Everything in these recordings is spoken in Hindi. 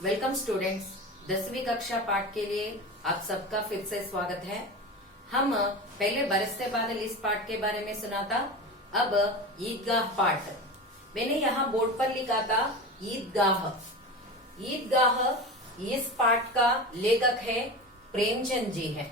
Welcome students. 10वीं कक्षा पाठ के लिए आप सबका फिर से स्वागत है। हम पहले बरसते बादल इस पाठ के बारे में सुना था। अब ईदगाह पाठ मैंने यहाँ बोर्ड पर लिखा था ईदगाह। ईदगाह इस पाठ का लेखक है प्रेमचंद जी है।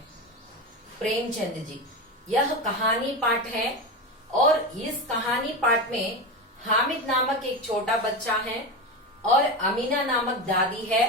प्रेमचंद जी यह कहानी पाठ है और इस कहानी पाठ में हामिद नामक एक छोटा बच्चा है और अमीना नामक दादी है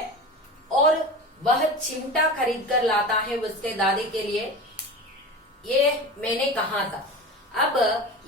और वह चिमटा खरीद कर लाता है उसके दादी के लिए। ये मैंने कहा था। अब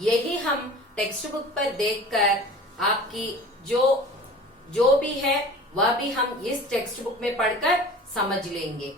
यही हम टेक्स्ट बुक पर देखकर आपकी जो भी है वह भी हम इस टेक्स्ट बुक में पढ़कर समझ लेंगे।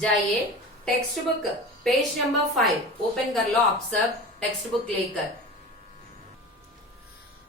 जाइए text book page number 5 open कर लो आप सब टेक्स्ट बुक लेकर।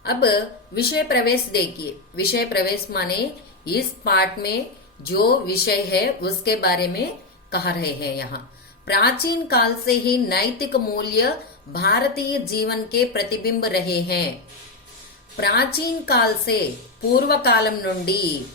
अब विषय प्रवेश देखिए। विषय प्रवेश माने इस पाठ में जो विषय है उसके बारे में कह रहे हैं। यहाँ प्राचीन काल से ही नैतिक मूल्य भारतीय जीवन के प्रतिबिंब रहे हैं। प्राचीन काल से पूर्व कालम नुंडी।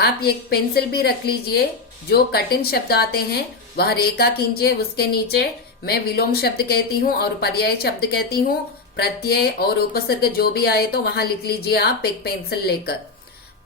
आप एक पेंसिल भी रख लीजिए। जो कठिन शब्द आते हैं वह रेखा खींचे, उसके नीचे मैं विलोम शब्द कहती हूँ और पर्याय शब्द कहती हूँ। प्रत्यय और उपसर्ग जो भी आए तो वहां लिख लीजिए आप एक पेंसिल लेकर।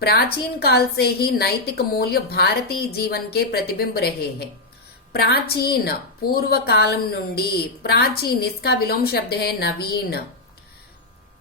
प्राचीन काल से ही नैतिक मूल्य भारतीय जीवन के प्रतिबिंब रहे हैं। प्राचीन पूर्व कालम नुंडी। प्राचीन इसका विलोम शब्द है नवीन।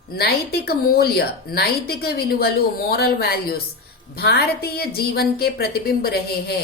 नैतिक मूल्य नैतिक विलुवलु मोरल वैल्यूज భారతీయ జీవన్ కే ప్రతిబింబ రహే హే।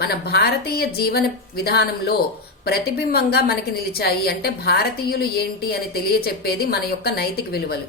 మన భారతీయ జీవన విధానంలో ప్రతిబింబంగా మనకి నిలిచాయి। అంటే భారతీయులు ఏంటి అని తెలియచెప్పేది మన యొక్క నైతిక విలువలు।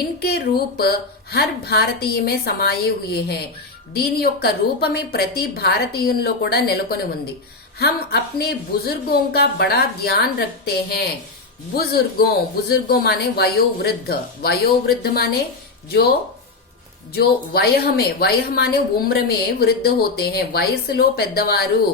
ఇన్కే రూప్ హర్ భారతీయ మే సమాయే హుయే హే। దీని యొక్క రూపమే ప్రతి భారతీయునిలో కూడా నెలకొని ఉంది। हम अपने बुजुर्गों का बड़ा ध्यान रखते हैं। बुजुर्गों माने वयोवृद्ध। वयोवृद्ध माने जो वयः माने उम्र में वृद्ध होते हैं। వయసులో పెద్దవారు।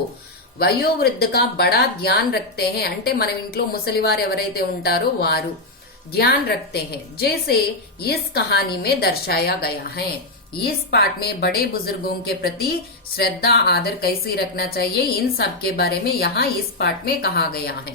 వయోవృద్ధ का बड़ा ध्यान रखते हैं అంటే మన ఇంట్లో ముసలివారు ఎవరైతే ఉంటారో వారు ध्यान रखते हैं। जैसे इस कहानी में दर्शाया गया है। इस पाठ में बड़े बुजुर्गों के प्रति श्रद्धा आदर कैसे रखना चाहिए इन सब के बारे में यहाँ इस पाठ में कहा गया है।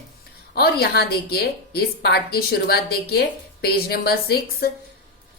और यहाँ देखिए इस पाठ की शुरुआत देखिए पेज नंबर 6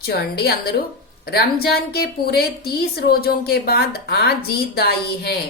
చూడండి అందరూ। रमजान के पूरे 30 रोजों के बाद आज ईद आई है।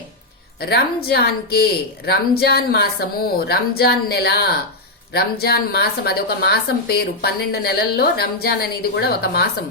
రంజాన్ మాసము రంజాన్ నెల రంజాన్ మాసం అది ఒక మాసం పేరు। 12 నెలల్లో రంజాన్ అనేది కూడా ఒక మాసం।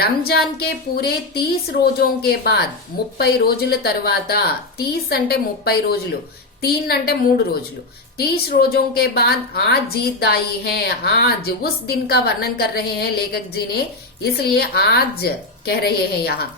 రంజాన్ కే పూరే 30 రోజోं के बाद 30 రోజుల తర్వాత 30 అంటే 30 రోజులు 3 అంటే 3 రోజులు 30 रोजों के बाद आज ईद आई है। आज उस दिन का वर्णन कर रहे हैं लेखक जी ने, इसलिए आज कह रहे हैं यहाँ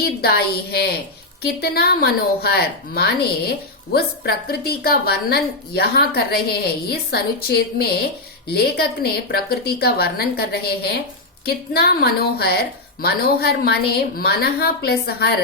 ईद आई है। कितना मनोहर माने उस प्रकृति का वर्णन यहाँ कर रहे हैं। इस अनुच्छेद में लेखक ने प्रकृति का वर्णन कर रहे हैं। कितना मनोहर। మనోహర్ మానే మనః ప్లస్ హర్।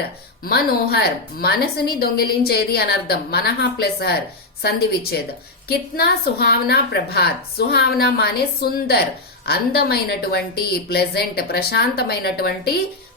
మనోహర్ మనసుని దొంగిలించేది అనర్థం। మనః ప్లస్ హర్ సంధి విచ్ఛేద్। కిత్నా సుహావనా ప్రభాత్। సుహావనా మానే సుందర్ అందమైనటువంటి ప్లెజెంట్ ప్రశాంతమైనటువంటి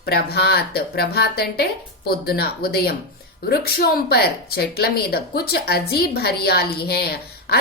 ప్రభాత్। ప్రభాత్ అంటే పొద్దున ఉదయం। వృక్షోం పర్ చెట్ల మీద కుచ్ అజీబ్ హరియాలి హై।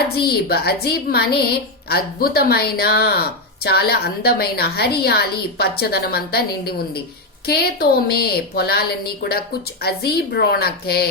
అజీబ్ అజీబ్ మానే అద్భుతమైన చాలా అందమైన హరియాలి పచ్చదనం అంతా నిండి ఉంది। ఖేతో మే పొలాలన్నీ కూడా కుచ్ అజీబ్ రౌనక్ హై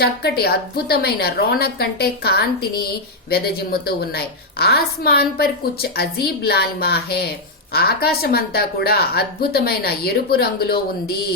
చక్కటి అద్భుతమైన రౌనక్ అంటే కాంతిని వెదజిమ్ముతూ ఉన్నాయి। ఆస్మాన్ పర్ కుచ్ అజీబ్ లాలిమా హై ఆకాశమంతా కూడా అద్భుతమైన ఎరుపు రంగులో ఉంది।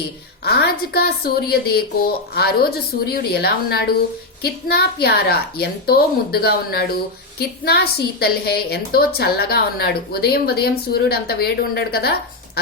ఆజ్ కా సూర్య దేకో ఆ రోజు సూర్యుడు ఎలా ఉన్నాడు। కిత్నా ప్యారా ఎంతో ముద్దుగా ఉన్నాడు। కిత్నా శీతల్ హే ఎంతో చల్లగా ఉన్నాడు। ఉదయం సూర్యుడు అంత వేడి ఉండడు కదా,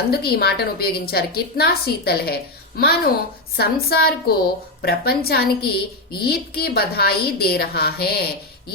అందుకు ఈ మాటను ఉపయోగించారు కిత్నా శీతల్ హే। మానో సంసార్ కో ప్రపంచానికి ఈద్ కి బధాయి దే రహా హై।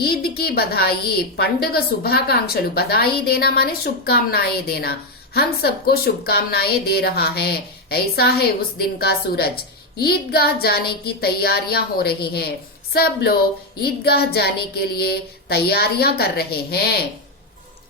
ईद की बधाई पंडुग शुभाकांक्षलु। बधाई देना माने शुभकामनाएं देना। हम सबको शुभकामनाएं दे रहा है। ऐसा है उस दिन का सूरज। ईदगाह जाने की तैयारियां हो रही हैं। सब लोग ईदगाह जाने के लिए तैयारियां कर रहे हैं।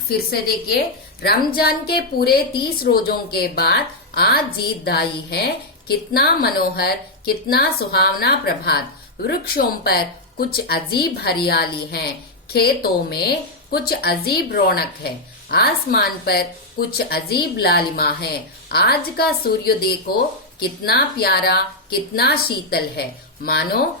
फिर से देखिए रमजान के पूरे 30 रोजों के बाद आज ईद आई है। कितना मनोहर, कितना सुहावना प्रभात। वृक्षों पर कुछ अजीब हरियाली है, खेतों में कुछ अजीब रौनक है, आसमान पर कुछ अजीब लालिमा है। आज का सूर्य देखो कितना प्यारा, कितना शीतल है, मानो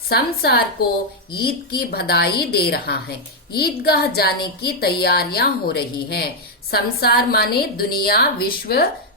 संसार को ईद की बधाई दे रहा है। ईदगाह जाने की तैयारियां हो रही हैं। संसार माने दुनिया, विश्व,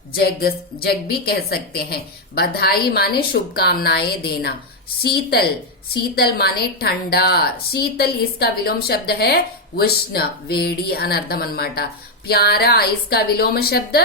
जग भी कह सकते हैं। बधाई माने शुभकामनाएं देना। शीतल, शीतल माने ठंडा। शीतल इसका विलोम शब्द है उष्ण, वेड़ी अनर्थम अन्नమాట। प्यारा इसका विलोम शब्द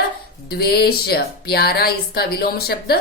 द्वेष, प्यारा इसका विलोम शब्द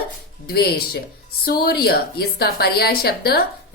द्वेष। सूर्य इसका पर्याय शब्द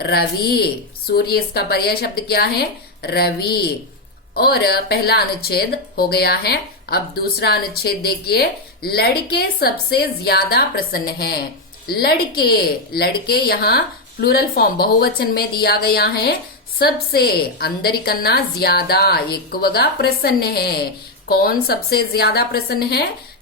रवि, सूर्य इसका पर्याय शब्द क्या है? रवि। और पहला अनुच्छेद हो गया है। अब दूसरा अनुच्छेद देखिए। लड़के सबसे ज्यादा प्रसन्न हैं। लड़के, लड़के यहाँ प्लूरल फॉर्म बहुवचन में दिया गया है। सबसे अंदर कन्ना ज्यादा ఎక్కువగా प्रसन्न है। कौन सबसे ज्यादा प्रसन्न है?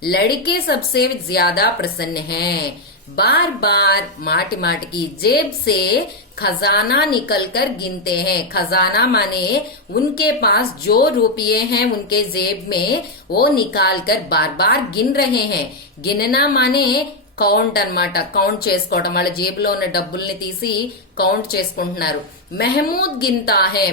लड़के सबसे ज्यादा प्रसन्न हैं। बार बार माट माट की जेब से खजाना निकल कर गिनते हैं। खजाना माने उनके पास जो रुपये हैं उनके जेब में वो निकाल कर बार बार गिन रहे हैं। गिनना माने కౌంట్ అన్నమాట, కౌంట్ చేసుకోవటం, వాళ్ళ జేబులో ఉన్న డబ్బుల్ని తీసి కౌంట్ చేసుకుంటున్నారు. మెహమూద్ గిన్తా హే,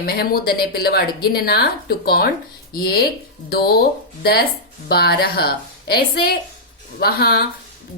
మెహమూద్ అనే పిల్లవాడు గిననా టు కౌంట్ 1 2 10 12 ऐसे वहां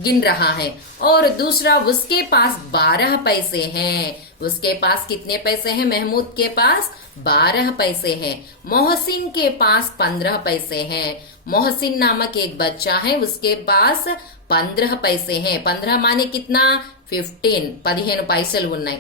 गिन रहा है। और दूसरा उसके पास 12 पैसे हैं। उसके पास कितने पैसे हैं? महमूद के पास 12 पैसे हैं। मोहसिन के पास 15 पैसे हैं। मोहसिन नामक एक बच्चा है, उसके पास 15 पैसे हैं। 15 माने कितना? 15, 15 पैसे ఉన్నాయి।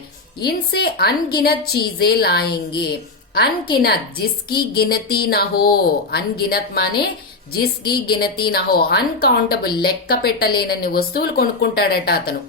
इनसे अनगिनत चीजें लाएंगे। अनगिनत जिसकी गिनती न हो, अनगिनत माने जिसकी गिनती न हो, అన్కౌంటబుల్ లెక్క పెట్టలేనన్ని వస్తువులు కొనుక్కుంటాడట అతను.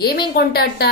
ఏమేం కొంటాడట?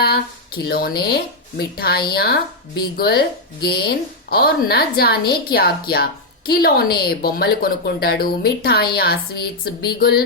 खिलौने, मिठाइयाँ, बिगुल, गेंद और न जाने क्या क्या। खिलौने బొమ్మలు కొనుక్కుంటాడు, మిఠాయియా స్వీట్స్, బిగుల్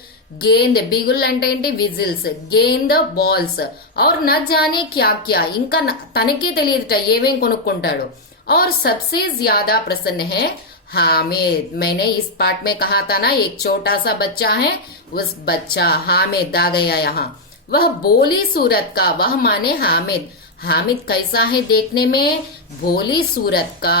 గేంద్, బిగుల్ అంటే ఏంటి? విజిల్స్, గేంద్ బాల్స్, और न जाने क्या क्या ఇంకా తనకే తెలియదుట ఏమేం కొనుక్కుంటాడు। और सबसे ज्यादा प्रसन्न है हामिद। मैंने इस पाठ में कहा था ना एक छोटा सा बच्चा है, उस बच्चा हामिद आ गया यहाँ। वह भोली सूरत का, वह माने हामिद। हामिद कैसा है देखने में? भोली सूरत का।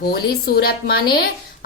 भोली सूरत माने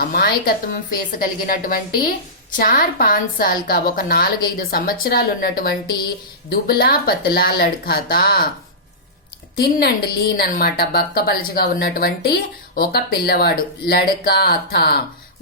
అమాయకత్వం ఫేస్ కలిగినటువంటి 4-5 साल का, ఒక 4-5 సంవత్సరాలు ఉన్నటువంటి దుబ్లా పతలా లడ్కా తా. థిన్ అండ్ లీన్ అన్నమాట, బక్క పలచగా ఉన్నటువంటి ఒక పిల్లవాడు, లడకా థా।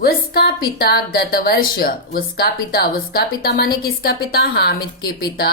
उसका पिता गत वर्ष, उसका पिता माने किसका पिता? हामिद के पिता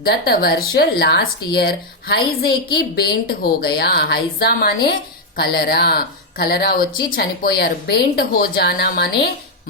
गत वर्ष लास्ट ईयर హైజే की बेंट हो गया। హైజా माने కలరా, కలరా వచ్చి చనిపోయారు। బెంట్ హో జానా माने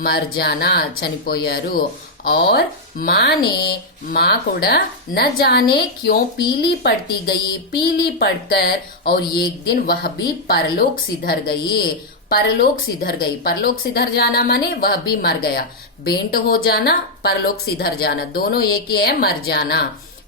मर जाना, చనిపోయారు। और माँ ने, माँ కూడా न जाने क्यों पीली पड़ती गई, पीली पड़कर और एक दिन वह भी परलोक सिधर गई। परलोक सिधर गई, परलोक सिधर जाना माने वह भी मर गया। बेंट हो जाना, परलोक सिधर जाना, दोनों एक ही है, मर जाना।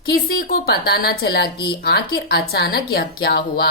किसी को पता न चला कि आखिर अचानक यह क्या हुआ।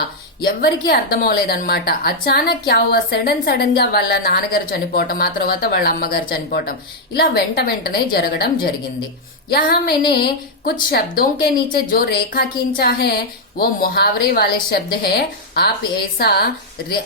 ఎవ్వరికీ అర్థం అవ్వలేదన్నమాట। అచానక్ క్యా హువా, సడన్ గా వాళ్ళ నాన్నగారు చనిపోవటం, ఆ తర్వాత వాళ్ళ అమ్మగారు చనిపోవటం, ఇలా వెంటనే జరగడం జరిగింది। यहाँ मैंने कुछ शब्दों के नीचे जो रेखा खींचा है वो मुहावरे वाले शब्द है। आप ऐसा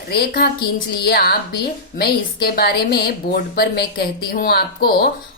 रेखा खींच लिए आप भी। मैं इसके बारे में बोर्ड पर मैं कहती हूँ आपको।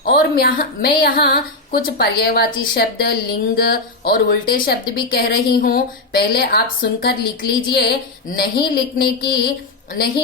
और मैं यहाँ कुछ पर्यायवाची शब्द, लिंग और उल्टे शब्द भी कह रही हूँ। पहले आप सुनकर लिख लीजिए। नहीं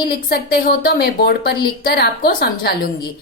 लिख सकते हो तो मैं बोर्ड पर लिखकर आपको समझा लूंगी।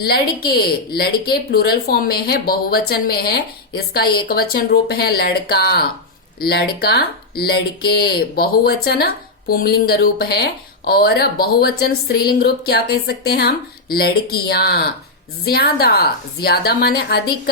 लड़के, लड़के प्लूरल फॉर्म में है, बहुवचन में है। इसका एक वचन रूप है लड़का, लड़का, लड़के। बहुवचन पुंलिंग रूप है और बहुवचन स्त्रीलिंग रूप क्या कह सकते हैं हम? लड़कियां। ज्यादा, ज्यादा माने अधिक,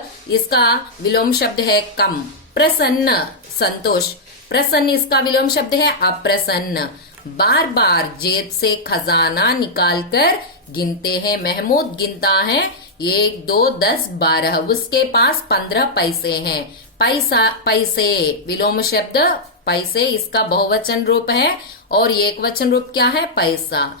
इसका विलोम शब्द है कम। प्रसन्न, संतोष। प्रसन्न इसका विलोम शब्द है अप्रसन्न। बार बार जेब से खजाना निकालकर गिनते हैं। महमूद गिनता है 1 2 10 12, उसके पास 15 पैसे हैं। पैसा पैसे विलोम शब्द पैसे इसका बहुवचन रूप है और एक वचन रूप क्या है पैसा।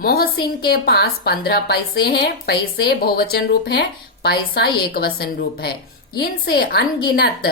मोहसिन के पास 15 पैसे हैं, पैसे बहुवचन रूप है, पैसा एक वचन रूप है। इनसे अनगिनत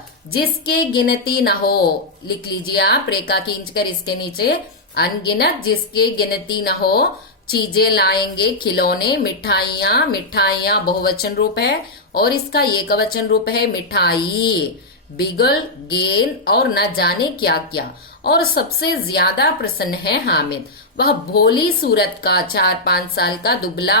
जिसके गिनती न हो, लिख लीजिए आप रेखा खींचकर इसके नीचे, अनगिनत जिसके गिनती न हो चीजें लाएंगे, खिलौने, मिठाइयाँ, मिठाइयाँ बहुवचन रूप है और इसका एक वचन रूप है मिठाई, बिगल, गेल और न जाने क्या क्या। और सबसे ज्यादा प्रसन्न है हामिद, वह भोली सूरत का 4-5 साल का दुबला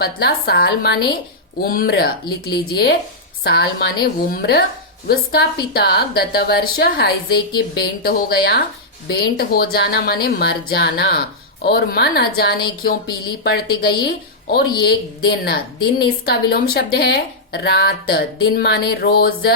पतला, साल माने उम्र, लिख लीजिए साल माने उम्र। उसका पिता गत वर्ष हाइजे की बेंट हो गया, बेंट हो जाना माने मर जाना, और मां न जाने क्यों पीली पड़ती गई। और एक दिन, दिन इसका विलोम शब्द है रात, दिन माने रोज,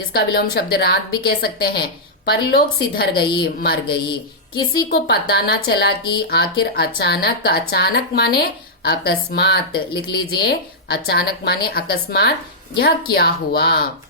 इसका विलोम शब्द रात भी कह सकते हैं। परलोक सिधर गई, मर गई, किसी को पता न चला कि आखिर अचानक, अचानक माने अकस्मात, लिख लीजिए अचानक माने अकस्मात, यह क्या हुआ।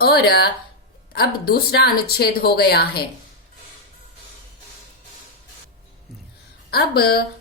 और अब दूसरा अनुच्छेद हो गया है। अब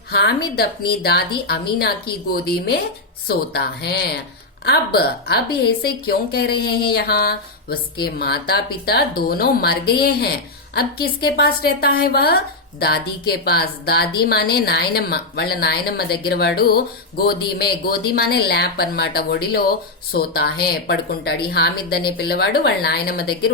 हामिद अपनी दादी अमीना की गोदी में सोता है। अब ऐसे क्यों कह रहे हैं यहाँ, उसके माता पिता दोनों मर गए हैं। अब किसके पास रहता है वह, दादी के पास। दादी माने నాయనమ్మ, వాళ్ళ నాయనమ్మ దగ్గర వాడు గోది మే, గోది మానే ల్యాప్ అన్నమాట, ఒడిలో సోతా హే పడుకుంటాడు। ఈ హామిద్ అనే పిల్లవాడు వాళ్ళ నాయనమ్మ దగ్గర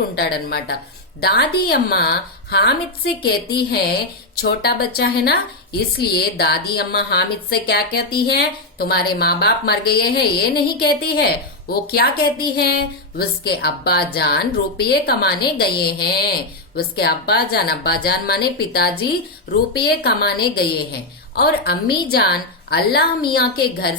ఉంటాడనమాట। दादी अम्मा हामिद से कहती है, छोटा बच्चा है ना, इसलिए दादी अम्मा हामिद से क्या कहती है, तुम्हारे माँ बाप मर गए हैं, ये नहीं कहती है। वो क्या कहती है, उसके अब्बा जान रुपये कमाने गए हैं। उसके अब्बा जान माने पिताजी रुपये कमाने गए हैं। और अम्मी जान अल्लाह मियाँ के घर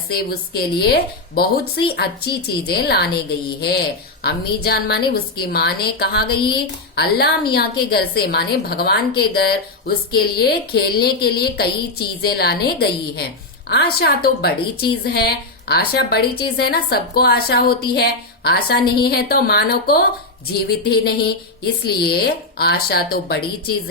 से उसके लिए बहुत सी अच्छी चीजें लाने गई है। अम्मी जान माने उसकी माँ ने कहा गई, अल्लाह मियाँ के घर से माने भगवान के घर, उसके लिए खेलने के लिए कई चीजें लाने गई हैं। आशा तो बड़ी चीज है, आशा बड़ी चीज है ना, सबको आशा होती है, आशा नहीं है तो मानव को जीवित ही नहीं, इसलिए आशा तो बड़ी चीज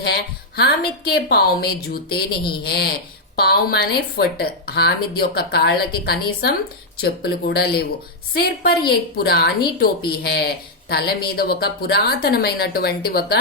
है। हामिद के पाँव में जूते नहीं हैं, పావు మానే ఫుట్, హామిద్ యొక్క కాళ్ళకి కనీసం చెప్పులు కూడా లేవు। సిర్ పర్ ఏక్ పురానీ టోపీ హై, తల మీద ఒక పురాతనమైనటువంటి ఒక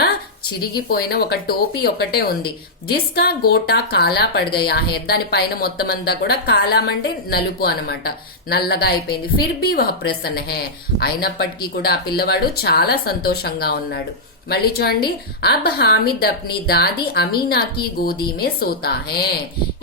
చిరిగిపోయిన ఒక టోపీ ఒకటే ఉంది। జిస్కా గోటా కాలా పడ్ గయా హై, దాని పైన మొత్తం అంతా కూడా కాలం అంటే నలుపు అన్నమాట, నల్లగా అయిపోయింది। ఫిర్ బి వహ్ ప్రసన్న హై, అయినప్పటికీ కూడా ఆ పిల్లవాడు చాలా సంతోషంగా ఉన్నాడు। మళ్ళీ చూడండి, అబ్ హామిద్ అప్ని దాది అమీనా కి గోదీ మే సోతా హై।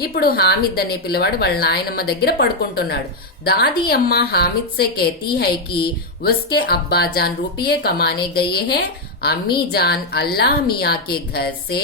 ఇప్పుడు హామిద్ అనే పిల్లవాడు వాళ్ళ నాయనమ్మ దగ్గర పడుకుంటున్నాడు। दादी अम्मा हामिद से कहती है कि उसके अब्बा जान रुपये कमाने गए हैं। अम्मी जान अल्लाह मियाँ के घर से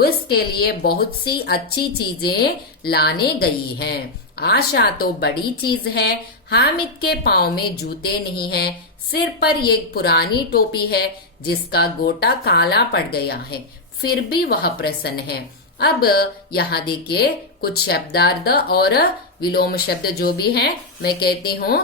उसके लिए बहुत सी अच्छी चीजें लाने गई हैं। आशा तो बड़ी चीज है, हामिद के पाँव में जूते नहीं हैं, सिर पर एक पुरानी टोपी है जिसका गोटा काला पड़ गया है, फिर भी वह प्रसन्न है। अब यहाँ देखिए कुछ शब्दार्थ और विलोम शब्द जो भी हैं मैं कहती हूँ।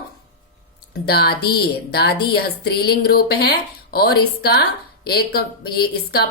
दादी, दादी यह स्त्रीलिंग रूप है और इसका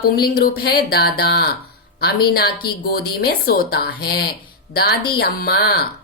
पुंलिंग रूप है दादा। अमीना की गोदी में सोता है। दादी अम्मा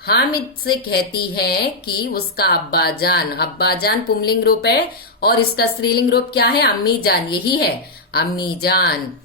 हामिद से कहती है कि उसका अब्बा जान पुंलिंग रूप है और इसका स्त्रीलिंग रूप क्या है, अम्मी जान, यही है अम्मी जान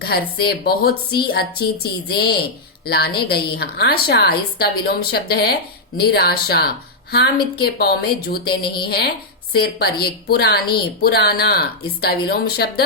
घर से बहुत सी अच्छी चीजें लाने गई हैं। आशा इसका विलोम शब्द है निराशा। हामिद के पाँव में जूते नहीं हैं, सिर पर एक पुराना इसका विलोम शब्द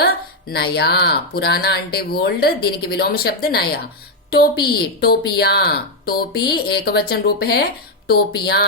नया, पुराना अंटे ओल्ड, దీనికి విలోమ शब्द नया। टोपी, टोपियां, टोपी एक वचन रूप है टोपियां।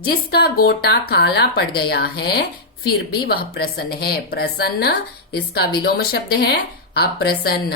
जिसका गोटा काला पड़ गया है फिर भी वह प्रसन्न है। प्रसन्न इसका विलोम शब्द है अप्रसन्न।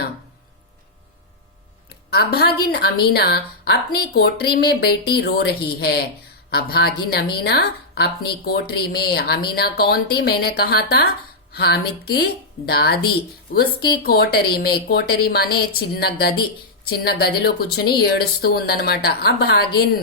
अभागिन अमीना अपनी कोठरी में बैठी रो रही है। अभागिन अमीना अपनी कोठरी में, अमीना कौन थी, मैंने कहा था हामिद की दादी। उसकी कोठरी में, कोठरी माने చిన్న గది, చిన్న గదిలో కూర్చుని ఏడుస్తూ ఉందన్నమాట. అభాగిన్,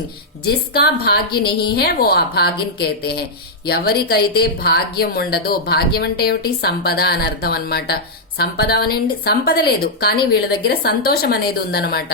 జిస్కా భాగ్య నహీ హై వో అభాగిన్ కేతే హై. ఎవరికైతే భాగ్యం ఉండదో, భాగ్యం అంటే ఏమిటి, సంపద అని అర్థం అన్నమాట. సంపద అనండి, సంపద లేదు కానీ వీళ్ళ దగ్గర సంతోషం అనేది ఉందన్నమాట.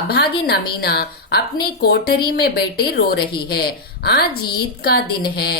అభాగిన్ అమీనా అప్నీ కోఠరీ మే బైఠి రో రహీ హై. ఆజ్ ఈద్ కా దిన్ హై.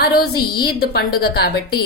ఆ రోజు ఈద్ పండుగ కాబట్టి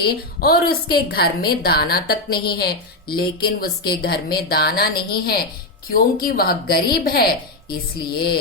और उसके घर में दाना तक नहीं है. लेकिन उसके घर में दाना नहीं है क्योंकि वह गरीब है इसलिए.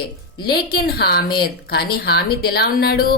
लेकिन हामिद, కానీ హామిద్ ఎలా ఉన్నాడు,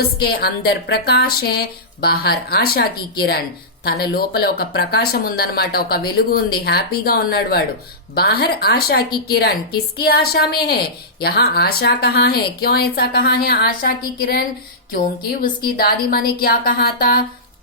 उसके अंदर प्रकाश है बाहर आशा की किरण. తన లోపల ఒక ప్రకాశం ఉందన్నమాట, ఒక వెలుగు ఉంది, హ్యాపీగా ఉన్నాడు వాడు. బాహర్ ఆశా కి కిరణ్, కిస్కి ఆశా మే హై, యహా ఆశా కహా హై. క్యోं ऐसा कहा है आशा की किरण, क्योंकि उसकी दादी माँ ने क्या कहा था,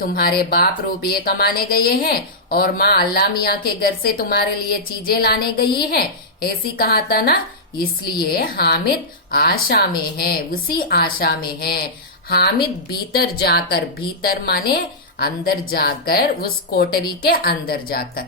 तुम्हारे बाप रुपये कमाने गए हैं और माँ अल्लाह मियाँ के घर से तुम्हारे लिए चीजें लाने गई है, ऐसी कहा था ना. इसलिए हामिद आशा में है, उसी आशा में है. हामिद भीतर जाकर, भीतर माने अंदर जाकर, उस कोठरी के अंदर जाकर.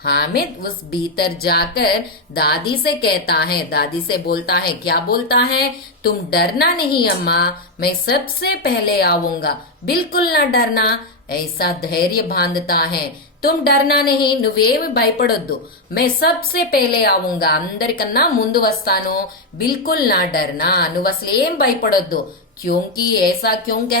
हामिद उस भीतर जाकर दादी से कहता है, दादी से बोलता है, क्या बोलता है, तुम डरना नहीं अम्मा, मैं सबसे पहले आऊंगा, बिल्कुल ना डरना, ऐसा धैर्य बांधता है. तुम डरना नहीं, నువ్వేమి భయపడొద్దు, मैं सबसे पहले आऊंगा, అందరికన్నా ముందు వస్తాను, बिल्कुल ना डरना, నువ్వు అసలు ఏం భయపడొద్దు. क्योंकि ऐसा क्यों कह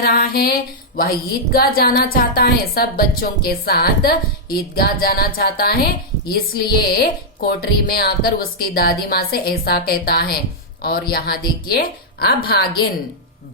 रहा है, वह ईदगाह जाना चाहता है, सब बच्चों के साथ ईदगाह जाना चाहता है, इसलिए कोठरी में आकर उसकी दादी माँ से ऐसा कहता है. और यहाँ देखिए अभागिन,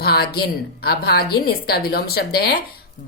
भागिन, अभागिन इसका विलोम शब्द है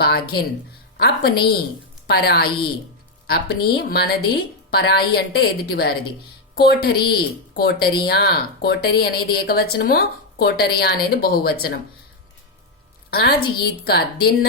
भागिन. अपनी, పరాయి, అప్ని మనది, పరాయి అంటే ఎదుటి వారిది. కోఠరి, కోటరియా, కోటరి అనేది ఏకవచనము, కోటరియా అనేది బహువచనం. आज ईद का दिन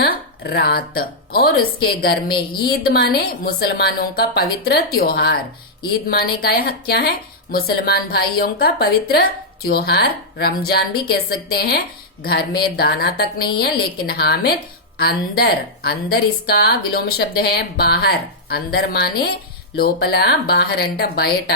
रात और उसके घर में, ईद माने मुसलमानों का पवित्र त्योहार. ईद माने क्या है, मुसलमान भाइयों का पवित्र त्योहार, रमजान भी कह सकते हैं. घर में दाना तक नहीं है, लेकिन हामिद अंदर, अंदर इसका विलोम शब्द है बाहर. अंदर माने లోపల, బాహర్ అంటే బయట.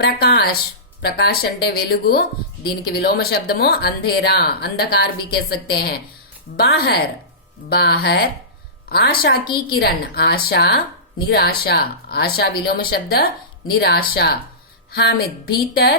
ప్రకాష్, ప్రకాష్ అంటే వెలుగు, దీనికి విలోమ శబ్దము అంధేరా, అంధకార్ भी कह सकते हैं. बाहर, बाहर. आशा की किरण, आशा, निराशा, आशा विलोम शब्द निराशा. हामिद भीतर,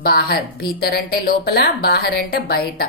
बाहर, भीतर అంటే లోపల, बाहर అంటే బయట.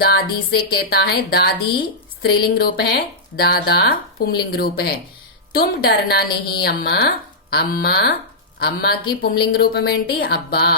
दादी से कहता है, दादी स्त्रीलिंग रूप है, दादा पुंलिंग रूप है. तुम डरना नहीं अम्मा, अम्मा, अम्मा की पुंलिंग रूपం ఏంటి, అబ్బా.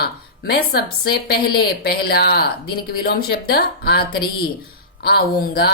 मैं सबसे पहले, पहला దీనికి విలోమ శబ్ద ఆఖరి. ఆవుంగా,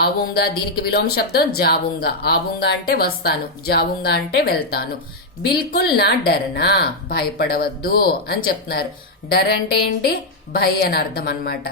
ఆవుంగా దీనికి విలోమ శబ్దం జావుంగా. ఆవుంగా అంటే వస్తాను, జావుంగా అంటే వెళ్తాను. బిల్కుల్ నా డర్నా, భయపడవద్దు అని చెప్తున్నారు. డర్ అంటే ఏంటి, భయ అని అర్థం అన్నమాట.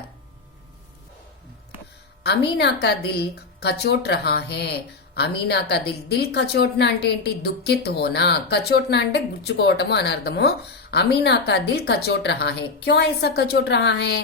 అమీనా కా దిల్ కచోట్ రహా హై. అమీనా కా దిల్, దిల్ కచోట్నా అంటే ఏంటి, దుఃఖిత్ హోనా. కచోట్నా అంటే గుచ్చుకోవటము అని అర్థము. అమీనా కా దిల్ కచోట్ రహా హై. క్యో ఐసా కచోట్ రహా హై,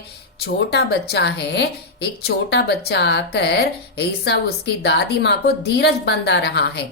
छोटा बच्चा है, एक छोटा बच्चा आकर ऐसा उसकी दादी माँ को धीरज बंधा रहा है,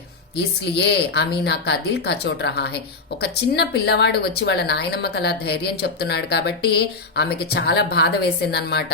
इसलिए అమీనా కా దిల్ కచోట్ రహా హై. ఒక చిన్న పిల్లవాడు వచ్చి వాళ్ళ నాయనమ్మకి అలా ధైర్యం చెప్తున్నాడు కాబట్టి ఆమెకి చాలా బాధ వేసిందనమాట.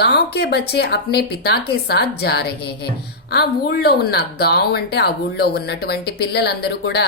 గావ్ కే బచ్చే అప్నే పితా కే సాత్ జా రహే హై. ఆ ఊళ్ళో ఉన్న, గావ్ అంటే ఆ ఊళ్ళో ఉన్నటువంటి పిల్లలందరూ కూడా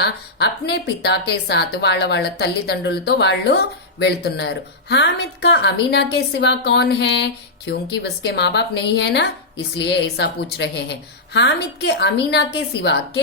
అప్నే పితాకే సాత్, వాళ్ళ వాళ్ళ తల్లిదండ్రులతో వాళ్ళు వెళ్తున్నారు. हामिद का अमीना के सिवा कौन है, क्योंकि उसके माँ बाप नहीं है ना, इसलिए ऐसा पूछ रहे हैं. हामिद के अमीना के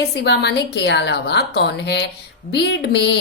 सिवा माने के अलावा कौन है. भीड़ में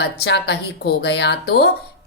बच्चा कहीं खो गया तो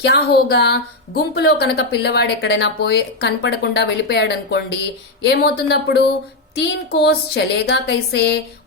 क्या होगा. గుంపులో కనుక పిల్లవాడు ఎక్కడైనా పోయి కనపడకుండా వెళ్ళిపోయాడు అనుకోండి, ఏమవుతుంది అప్పుడు. 3 कोस चलेगा कैसे,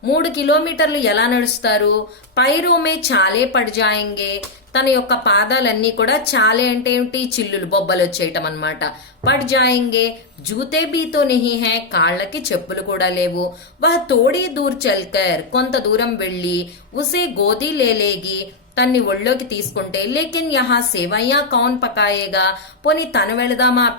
3 కిలోమీటర్లు ఎలా నడుస్తారు. पैरों में छाले पड़ जाएंगे, తన యొక్క పాదాలన్నీ కూడా చాలే అంటే ఏమిటి, చిల్లులు, బొబ్బలు వచ్చేయటం అన్నమాట. పడ్ జాయింగే, జూతే బీతో నెహీ హై, కాళ్ళకి చెప్పులు కూడా లేవు. వహ్ తోడీ దూర్ చల్కర్, కొంత దూరం వెళ్ళి, ఉసే గోదీ లేలేగి, తన్ని ఒళ్ళోకి తీసుకుంటే. లేకిన్ యహా సేవయ్యా కౌన్ పకాయేగా, పోనీ తను వెళదామా ఆ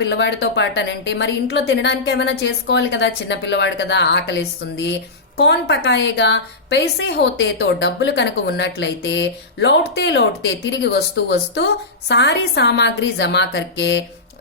పిల్లవాడితో పాటు అనంటే, మరి ఇంట్లో తినడానికి ఏమైనా చేసుకోవాలి కదా, చిన్న పిల్లవాడు కదా, ఆకలిస్తుంది. कौन पकाएगा पैसे होते तो డబ్బులు కనుక ఉన్నట్లయితే लौटते लौटते తిరిగి వస్తూ వస్తూ సారీ సామాగ్రి జమా కర్కే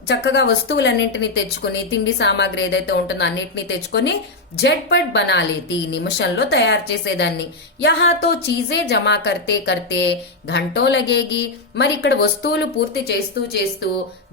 చక్కగా వస్తువులన్నింటినీ తెచ్చుకొని తిండి సామాగ్రి ఏదైతే ఉంటుందో అన్నింటినీ తెచ్చుకొని झटपट बना लेती నిమిషంలో తయారు చేసేదాన్ని యహా తో చీజే జమా కర్తే కర్తే గంటో లగేగి మరి ఇక్కడ వస్తువులు పూర్తి చేస్తూ చేస్తూ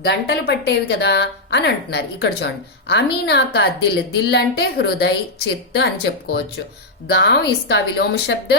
గంటలు పట్టేవి కదా అని అంటున్నారు ఇక్కడ చూడండి అమీనా కా దిల్ దిల్ అంటే హృదయ్ చిత్ అని చెప్పుకోవచ్చు गांव इसका विलोम शब्द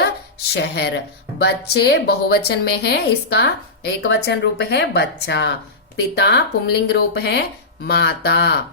शहर बच्चे बहुवचन में है इसका एकवचन रूप है बच्चा पिता पुंलिंग रूप है माता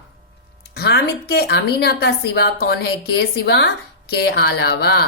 हामिद के अमीना का सिवा कौन है के सिवा के अलावा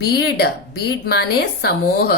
बीड बीड माने समूह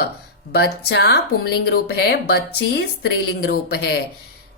बच्चा पुंलिंग रूप है बच्ची स्त्रीलिंग रूप है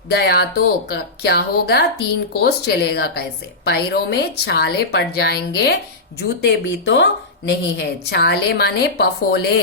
गया तो क्या होगा 3 कोस चलेगा कैसे पैरों में छाले पड़ जाएंगे जूते भी तो नहीं है छाले माने पफोले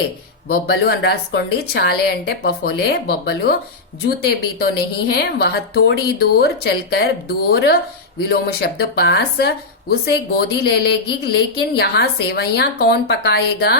బొబ్బలు అని రాసుకోండి చాలే అంటే పఫోలే బొబ్బలు जूते भी तो नहीं है वह थोड़ी दूर चलकर दूर विलोम शब्द पास उसे गोदी ले लेगी लेकिन यहाँ सेवैया कौन पकाएगा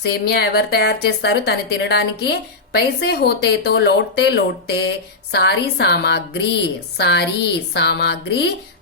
సేమియా ఎవరు తయారు చేస్తారు తను తినడానికి पैसे होते तो लौटते लौटते सारी सामग्री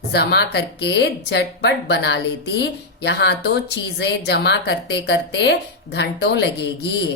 जमा करके झटपट बना लेती यहाँ तो चीजें जमा करते करते घंटों लगेगी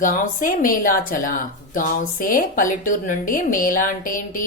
గాంవ్ సే మేళా చలా గాంవ్ సే పల్లెటూరు నుండి మేళా అంటే ఏంటి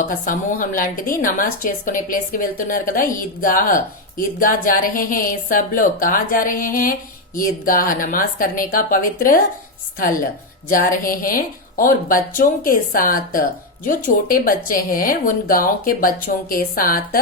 ఒక సమూహం లాంటిది నమాజ్ చేసుకునే ప్లేస్ కి వెళ్తున్నారు కదా ईदगाह जा रहे हैं सब लोग कहाँ जा रहे हैं ईदगाह नमाज करने का पवित्र स्थल जा रहे हैं और बच्चों के साथ जो छोटे बच्चे हैं उन गांव के बच्चों के साथ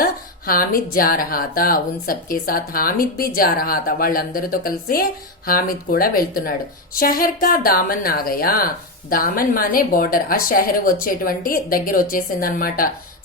हामिद जा रहा था उन सबके साथ हामिद भी जा रहा था వాళ్ళందరితో కలిసి హామిద్ కూడా వెళ్తున్నాడు షహర్ కా దామన్ ఆ గయా దామన్ మానే బోర్డర్ ఆ షహర్ వచ్చేటువంటి దగ్గర వచ్చేసింది అనమాట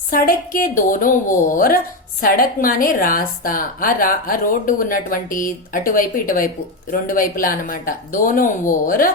సడక్ కే దోనో ఓర్ సడక్ మానే రాస్తా ఆ రోడ్డు ఉన్నటువంటి అటువైపు ఇటువైపు రెండు వైపులా అనమాట దోనో ఓర్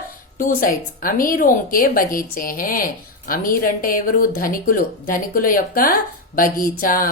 2 సైడ్స్ అమీరోం కే బగీచే హే అమీర్ అంటే ఎవరు ధనికుల యొక్క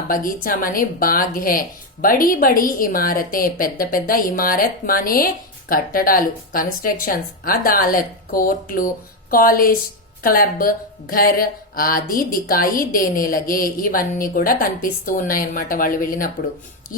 బగీచా మానే బాగ్ హే బడి బడి ఇమారతే పెద్ద పెద్ద ఇమారత్ మానే కట్టడాలు కన్స్ట్రక్షన్స్ అదాలత్ కోర్టులు కాలేజ్ క్లబ్ ఘర్ ఆది దికాయి దేనే లగే ఇవన్నీ కూడా కనిపిస్తూ ఉన్నాయన్నమాట వాళ్ళు వెళ్ళినప్పుడు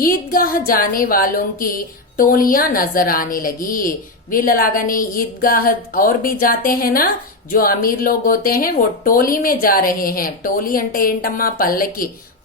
ఈద్గాహ్ జానే వాలోంకి टोलियां नजर आने लगी వీళ్ళలాగానే ईदगाह और भी जाते हैं ना जो अमीर लोग होते हैं वो टोली में जा रहे हैं टोली అంటే ఏంటమ్మా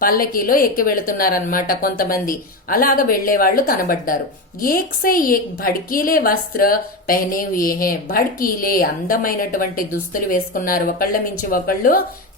పల్లకిలో ఎక్కి వెళుతున్నారన్నమాట కొంతమంది అలాగా వెళ్లే వాళ్ళు కనబడ్డారు ఏక్ సే ఏక్ భడ్కీలే వస్త్ర పెహనే హుయే హే భడ్కీలే అందమైనటువంటి దుస్తులు వేసుకున్నారు ఒకళ్ళ మించి ఒకళ్ళు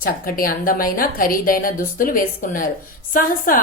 చక్కటి అందమైన ఖరీదైన దుస్తులు వేసుకున్నారు సహసా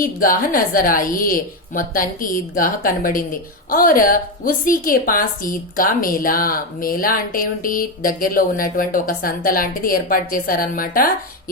ఈద్గాహ్ నజరాయి మొత్తానికి ఈద్గాహ్ కనబడింది और उसी के पास ईद का మేళా అంటే ఏంటి దగ్గరలో ఉన్నటువంటి ఒక సంత లాంటిది ఏర్పాటు చేశారన్నమాట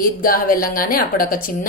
ఈద్గాహ్ వెళ్ళంగానే అక్కడ ఒక చిన్న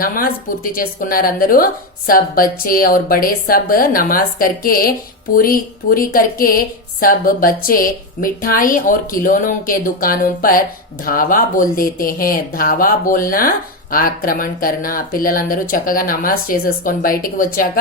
नमाज पूर्ति చేసుకున్నారు అందరూ सब बच्चे और बड़े सब नमाज करके पूरी करके सब बच्चे मिठाई और खिलौनों के दुकानों पर धावा बोल देते हैं धावा बोलना ఆక్రమణ करना పిల్లలందరూ చక్కగా నమాజ్ చేసేసుకొని బయటికి వచ్చాక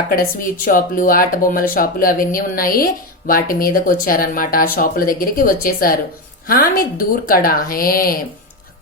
అక్కడ స్వీట్ షాపులు ఆట బొమ్మల షాపులు అవన్నీ ఉన్నాయి వాటి మీదకి వచ్చారనమాట ఆ షాపుల దగ్గరికి వచ్చేసారు హామిద్ దూర్ కడా హే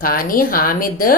కానీ హామిద్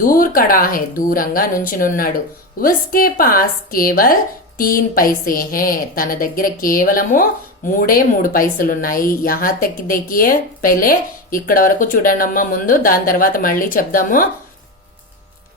దూర్ కడా హే దూరంగా నుంచునున్నాడు ఉస్కే పాస్ కేవల్ 3 పైసే హే తన దగ్గర కేవలము 3 పైసలున్నాయి యహా తక్ దేఖియే పహలే ఇక్కడ వరకు చూడండి అమ్మ ముందు దాని తర్వాత మళ్ళీ చెప్దాము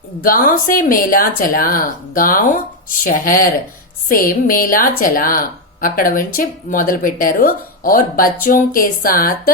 गांव से मेला चला गांव शहर से मेला चला అక్కడ నుంచి మొదలు పెట్టారు और बच्चों के साथ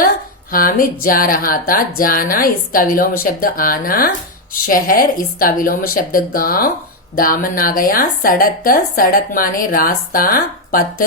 हामिद जा रहा था जाना इसका विलोम शब्द आना शहर इसका विलोम शब्द गांव दामन आ गया सड़क माने रास्ता पथ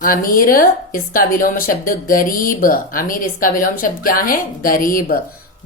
अमीर इसका विलोम शब्द गरीब अमीर इसका विलोम शब्द क्या है गरीब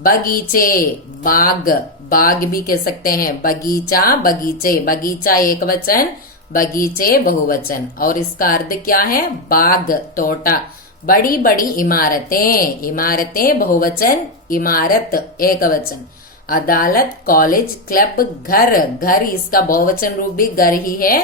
बगीचे बाग भी कह सकते हैं बगीचा एक वचन बगीचे बहुवचन और इसका अर्थ क्या है बाग तोटा बड़ी इमारतें बहुवचन इमारत एक वचन अदालत, कॉलेज, क्लब, घर, घर इसका बहुवचन रूप भी घर ही है,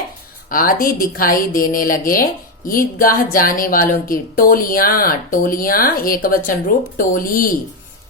आदि दिखाई देने लगे। ईदगाह जाने वालों की टोलियां, टोलियां एक वचन रूप टोली,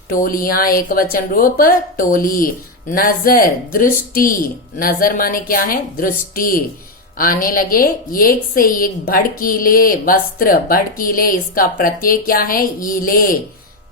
टोलियां एक वचन रूप टोली। नजर, दृष्टि, नजर माने क्या है? दृष्टि। आने लगे एक से एक भड़कीले वस्त्र, भड़कीले इसका प्रत्यय क्या है? ईले,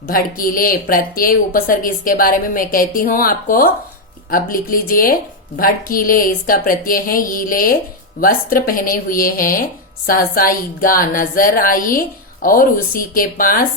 भड़कीले प्रत्यय उपसर्ग, इसके बारे में मैं कहती हूँ आपको, अब लिख लीजिए। भड़कीले इसका प्रत्यय है ईले, वस्त्र पहने हुए हैं। सहसा ईदगाह नजर आई और उसी के पास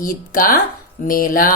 ईद का मेला।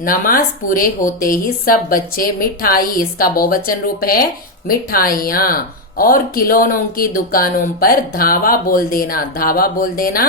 नमाज पूरे होते ही सब बच्चे मिठाई, इसका बहुवचन रूप है मिठाइयाँ, और खिलौनों की दुकानों पर धावा बोल देना, धावा बोल देना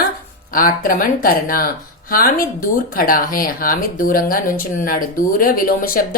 आक्रमण करना। हामिद दूर खड़ा है, हामिद दूरंगा నుంచున్నాడు, दूर विलोम शब्द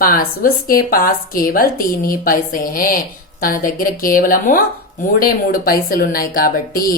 पास, उसके पास केवल 3 ही पैसे हैं, తన దగ్గర కేవలము 3 పైసలున్నాయి కాబట్టి।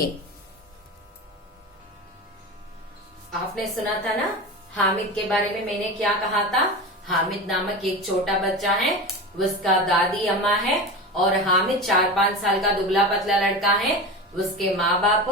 आपने सुना था ना हामिद के बारे में मैंने क्या कहा था? हामिद नामक एक छोटा बच्चा है, उसका दादी अम्मा है, और हामिद 4-5 साल का दुबला पतला लड़का है। उसके माँ बाप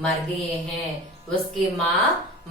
मर गए हैं, उसकी माँ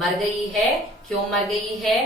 मर गई है। क्यों मर गई है,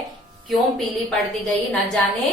क्यों पीली पड़ती गई न जाने,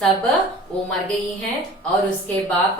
सब वो मर गई हैं। और उसके बाप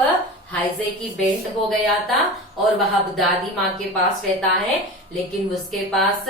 हाइजे की बेल्ट हो गया था और वह दादी माँ के पास रहता है, लेकिन उसके पास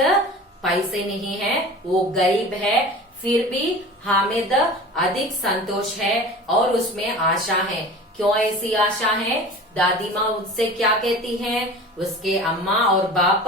पैसे नहीं है, वो गरीब है। फिर भी हामिद अधिक संतोष है और उसमें आशा है। क्यों ऐसी आशा है? दादी माँ उससे क्या कहती हैं? उसके अम्मा और बाप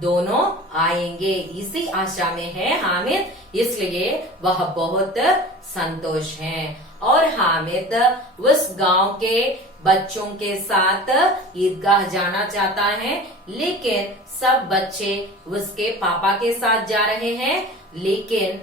दोनों आएंगे, इसी आशा में है हामिद, इसलिए वह बहुत संतोष है। और हामिद उस गांव के बच्चों के साथ ईदगाह जाना चाहता है, लेकिन सब बच्चे उसके पापा के साथ जा रहे हैं, लेकिन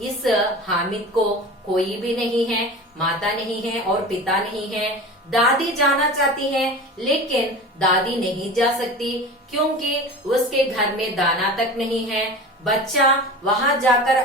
इस हामिद को कोई भी नहीं है, माता नहीं है और पिता नहीं है। दादी जाना चाहती है, लेकिन दादी नहीं जा सकती क्योंकि उसके घर में दाना तक नहीं है। बच्चा वहां जाकर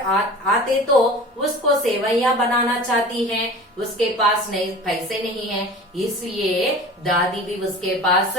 आते तो उसको सेवैयां बनाना चाहती है, उसके पास नहीं पैसे नहीं है, इसलिए दादी भी उसके पास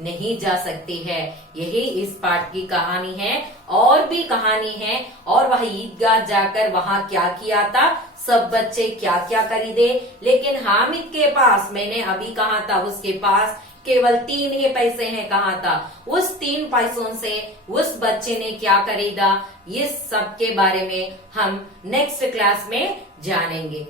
नहीं जा सकती है। यही इस पाठ की कहानी है। और भी कहानी है, और वह ईदगाह जाकर वहां क्या किया था, सब बच्चे क्या क्या खरीदे, लेकिन हामिद के पास, मैंने अभी कहा था उसके पास केवल 3 ही पैसे हैं कहा था, उस 3 पैसों से उस बच्चे ने क्या खरीदा, इस सब के बारे में हम नेक्स्ट क्लास में जानेंगे।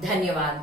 धन्यवाद।